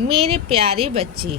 मेरे प्यारे बच्चे,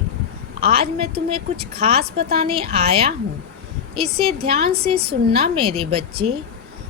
आज मैं तुम्हें कुछ खास बताने आया हूँ। इसे ध्यान से सुनना मेरे बच्चे।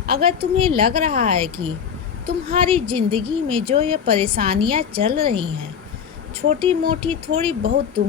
अगर तुम्हें लग रहा है कि तुम्हारी ज़िंदगी में जो ये परेशानियाँ चल रही हैं, छोटी मोटी थोड़ी बहुत,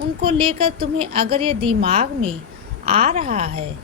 उनको लेकर तुम्हें अगर ये दिमाग में आ रहा है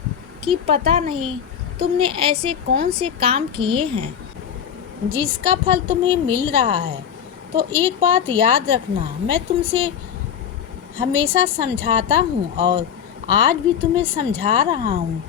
कि पता नहीं तुमने ऐसे कौन से काम किए हैं जिसका फल तुम्हें मिल रहा है, तो एक बात याद रखना, मैं तुमसे हमेशा समझाता हूँ और आज भी तुम्हें समझा रहा हूँ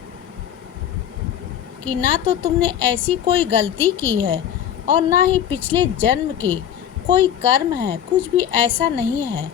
कि ना तो तुमने ऐसी कोई गलती की है और ना ही पिछले जन्म के कोई कर्म है, कुछ भी ऐसा नहीं है।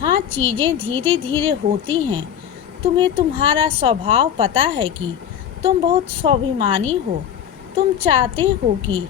हाँ, चीज़ें धीरे धीरे होती हैं। तुम्हें तुम्हारा स्वभाव पता है कि तुम बहुत स्वाभिमानी हो। तुम चाहते हो कि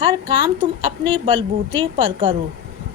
हर काम तुम अपने बलबूते पर करो।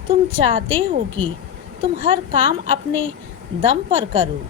तुम चाहते हो कि तुम हर काम अपने दम पर करो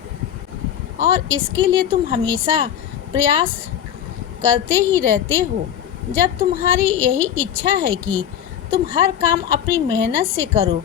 और इसके लिए तुम हमेशा प्रयास करते ही रहते हो। जब तुम्हारी यही इच्छा है कि तुम हर काम अपनी मेहनत से करो,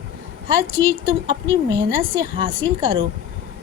हर चीज़ तुम अपनी मेहनत से हासिल करो,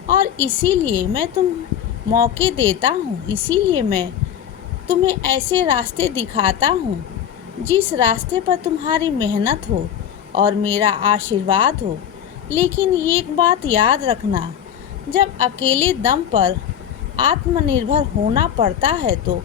और इसीलिए मैं तुम मौके देता हूँ, इसीलिए मैं तुम्हें ऐसे रास्ते दिखाता हूँ जिस रास्ते पर तुम्हारी मेहनत हो और मेरा आशीर्वाद हो। लेकिन एक बात याद रखना, जब अकेले दम पर आत्मनिर्भर होना पड़ता है तो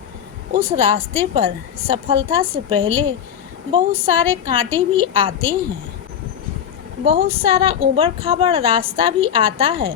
उस रास्ते पर सफलता से पहले बहुत सारे कांटे भी आते हैं, बहुत सारा उबड़ खाबड़ रास्ता भी आता है।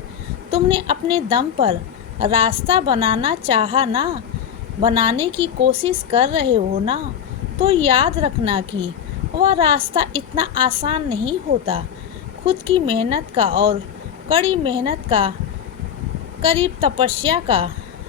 तुमने अपने दम पर रास्ता बनाना चाहा ना, बनाने की कोशिश कर रहे हो ना, तो याद रखना कि वह रास्ता इतना आसान नहीं होता। खुद की मेहनत का और कड़ी मेहनत का, करीब तपस्या का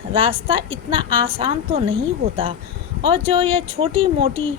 रास्ता इतना आसान तो नहीं होता। और जो यह छोटी मोटी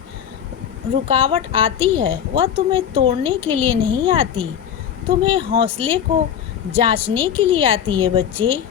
रुकावट आती है वह तुम्हें तोड़ने के लिए नहीं आती, तुम्हें हौसले को जांचने के लिए आती है बच्चे।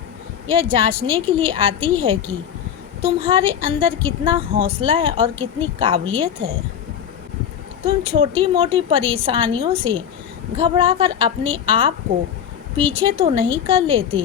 यह जांचने के लिए आती है कि तुम्हारे अंदर कितना हौसला है और कितनी काबिलियत है। तुम छोटी मोटी परेशानियों से घबराकर अपने आप को पीछे तो नहीं कर लेते।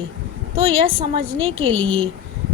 तो यह समझने के लिए,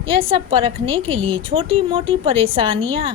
यह सब परखने के लिए छोटी मोटी परेशानियां,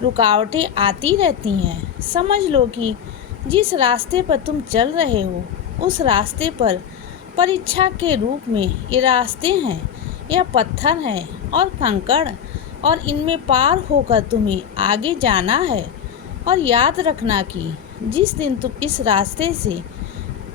रुकावटें आती रहती हैं। समझ लो कि जिस रास्ते पर तुम चल रहे हो उस रास्ते पर परीक्षा के रूप में ये रास्ते हैं, यह पत्थर हैं और कंकड़, और इनमें पार होकर तुम्हें आगे जाना है। और याद रखना कि जिस दिन तुम इस रास्ते से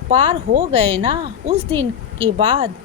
पार हो गए ना, उस दिन के बाद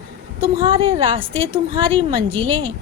तुम्हारे रास्ते, तुम्हारी मंजिलें,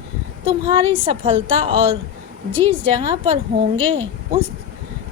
तुम्हारी सफलता और जिस जगह पर होंगे उस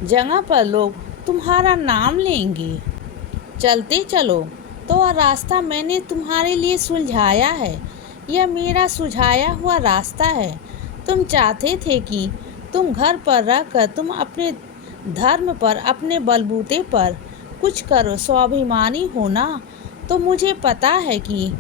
जगह पर लोग तुम्हारा नाम लेंगे। चलते चलो, तो वह रास्ता मैंने तुम्हारे लिए सुलझाया है। यह मेरा सुझाया हुआ रास्ता है। तुम चाहते थे कि तुम घर पर रहकर तुम अपने धर्म पर, अपने बलबूते पर कुछ करो, स्वाभिमानी होना। तो मुझे पता है कि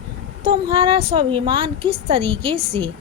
तुम्हारा स्वाभिमान किस तरीके से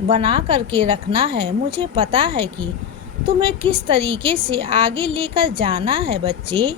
बना करके रखना है। मुझे पता है कि तुम्हें किस तरीके से आगे लेकर जाना है बच्चे।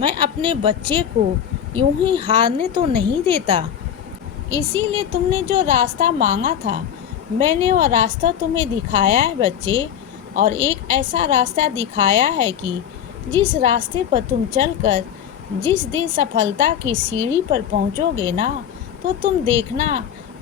मैं अपने बच्चे को यूं ही हारने तो नहीं देता। इसीलिए तुमने जो रास्ता मांगा था, मैंने वह रास्ता तुम्हें दिखाया है बच्चे। और एक ऐसा रास्ता दिखाया है कि जिस रास्ते पर तुम चलकर जिस दिन सफलता की सीढ़ी पर पहुंचोगे ना, तो तुम देखना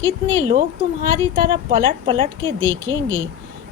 कितने लोग तुम्हारी तरफ पलट पलट के देखेंगे।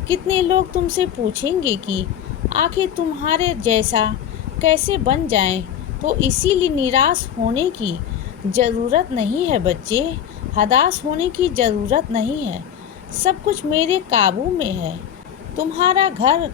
कितने लोग तुमसे पूछेंगे कि आखिर तुम्हारे जैसा कैसे बन जाएं। तो इसीलिए निराश होने की ज़रूरत नहीं है बच्चे, हताश होने की ज़रूरत नहीं है। सब कुछ मेरे काबू में है। तुम्हारा घर,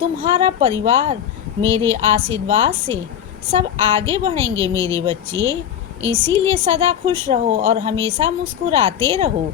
तुम्हारा परिवार मेरे आशीर्वाद से सब आगे बढ़ेंगे मेरे बच्चे। इसीलिए सदा खुश रहो और हमेशा मुस्कुराते रहो।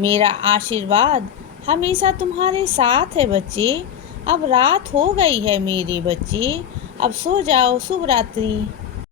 मेरा आशीर्वाद हमेशा तुम्हारे साथ है बच्चे। अब रात हो गई है मेरे बच्चे, अब सो जाओ। शुभ रात्रि।